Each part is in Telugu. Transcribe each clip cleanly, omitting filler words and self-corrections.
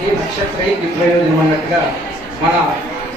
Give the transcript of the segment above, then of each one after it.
జన్మంతి నక్షత్రై దిగ్వయోజనం అన్నట్టుగా మన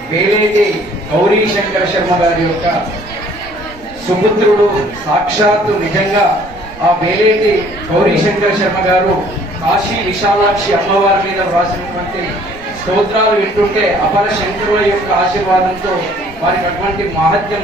వేలేటి గౌరీ శంకర శర్మ గారి యొక్క సుపుత్రుడు సాక్షాత్తు నిజంగా ఆ వేలేటి గౌరీ శంకర శర్మ గారు కాశీ విశాలాక్షి అమ్మవారి మీద వ్రాసినటువంటి స్తోత్రాలు వింటుంటే అపర శంకరుల యొక్క ఆశీర్వాదంతో వారికి అటువంటి మహత్యం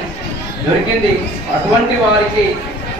దొరికింది. అటువంటి వారికి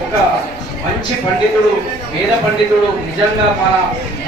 ఒక మంచి పండితుడు, వేద పండితుడు, నిజంగా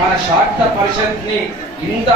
మన శాక్త పరిషత్ని ఇంత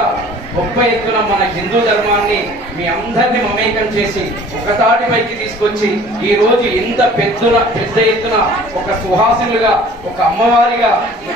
గొప్ప ఎత్తున మన హిందూ ధర్మాన్ని మీ అందరినీ మమేకం చేసి ఒకతాటిపైకి తీసుకొచ్చి ఈ రోజు ఇంత పెద్ద ఎత్తున ఒక సుహాసినులుగా, ఒక అమ్మవారిగా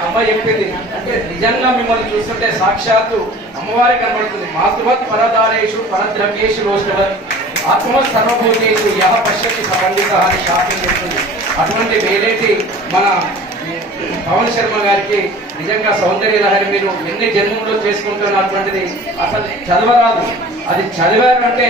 అమ్మ చెప్పింది అంటే నిజంగా మిమ్మల్ని చూస్తుంటే సాక్షాత్తు అమ్మవారి కనబడుతుంది. మాతృవత్ పరదారేషు పరద్రవ్యేషు రోష్టవత్ ఆత్మ సర్వభూతేషు యహ పశ్యతి సంబంధిత అని శాస్త్రం చెప్తుంది. అటువంటి వేలేటి మన పవన్ శర్మ గారికి నిజంగా సౌందర్య లహరి మీరు ఎన్ని జన్మంలో చేసుకుంటున్నటువంటిది అసలు చదవరాదు. అది చదివారంటే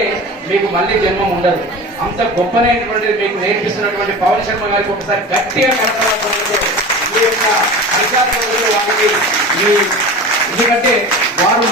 మీకు మళ్ళీ జన్మం ఉండదు. అంత గొప్పనైనటువంటిది మీకు నేర్పిస్తున్నటువంటి పవన్ శర్మ గారికి ఒకసారి గట్టిగా కనపడాలంటే ఈ యొక్క అధికారులు వారికి ఎందుకంటే వారు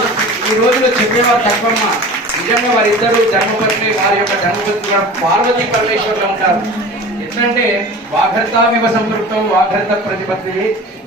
ఈ రోజులో చెప్పేవారు తప్పమ్మ. నిజంగా వారిద్దరూ ధర్మపత్ని, వారి యొక్క ధర్మపత్ని పార్వతీ పరమేశ్వరులు ఉంటారు. ఎట్లంటే వాఘర్తామివ సంపృక్తం వాఘర్త ప్రతిపత్తి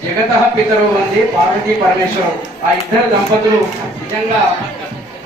జగత పితరు ఉంది పార్వతీ పరమేశ్వరం. ఆ ఇద్దరు దంపతులు నిజంగా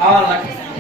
ఆ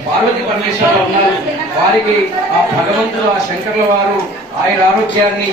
పార్వతీ పరమేశ్వరులు ఉన్నారు. వారికి ఆ భగవంతుడు, ఆ శంకరుల వారు ఆయన ఆరోగ్యాన్ని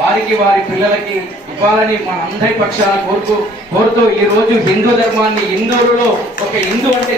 వారికి వారి పిల్లలకి ఇవ్వాలని మనందరి పక్షాన కోరుతూ ఈ రోజు హిందూ ధర్మాన్ని, హిందువులలో ఒక హిందూ అంటే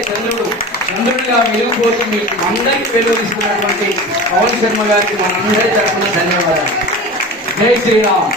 చంద్రుడిగా వెలుగుపోతూ మీకు అందరికీ వెలువరిస్తున్నటువంటి పవన్ శర్మ గారికి మనందరి తరఫున ధన్యవాదాలు. జై శ్రీరామ్,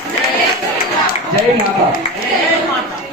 జై మాతా.